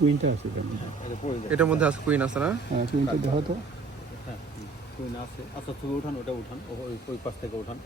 কুইনটা আছে এটার মধ্যে আছে কুইন আছে না? হ্যাঁ, কুইনটা দেখো তো। হ্যাঁ কুইন আছে। আচ্ছা তুমি উঠান, ওটা উঠান, ওই পাশ থেকে উঠান।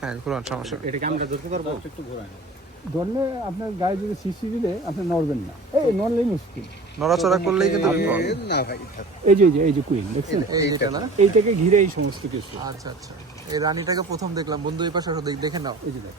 হ্যাঁ ঘুরান, সমস্যা নেই। এটা ক্যামেরা ধরতে পারবো? একটু ঘোরান। ধরলে আপনার গায়ে যদি সিসি দিলে আপনি নড়বেন না, এই নড়লেই মুশকিল। নড়াচড়া করলেই কিন্তু বিপদ। না ভাই, এই যে কুইন দেখছেন, এইটা না? এইটাকে ঘিরে এই সমস্ত কিছু। আচ্ছা আচ্ছা, এই রানীটাকে প্রথম দেখলাম বন্ধু, এই পাশে আসো, দেখে নাও। এই যে দেখ,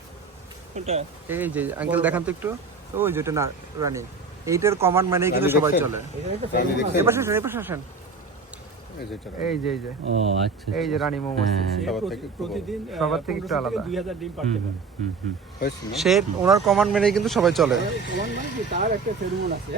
কোনটা? এই যে আঙ্কেল দেখান তো একটু, ওই যেটা না রানী, এইটার কমান্ড মানেই কিন্তু সবাই চলে। এই পাশে আসেন, এই পাশে আসেন। এই যে ও আচ্ছা এই যে রানী মৌমাছি, প্রতিদিন সবার থেকে একটু আলাদা। 2000 ডিম পারতে পারে। সে ওনার কমান্ড মেনেই কিন্তু সবাই চলে। তোমার মানে কি, তার একটা ফেরোমন আছে,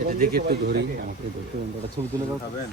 এটা দেখে একটু ধরি, আমাকে ধরতে একটা ছবি তুলে দাও। খাবেন?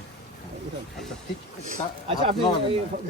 আচ্ছা আপনি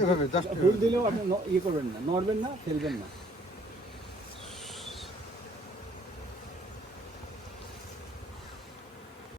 এভাবে জাস্ট ভুল দিলেও আপনি ইয়ে করবেন না, নড়বেন না, ফেলবেন না।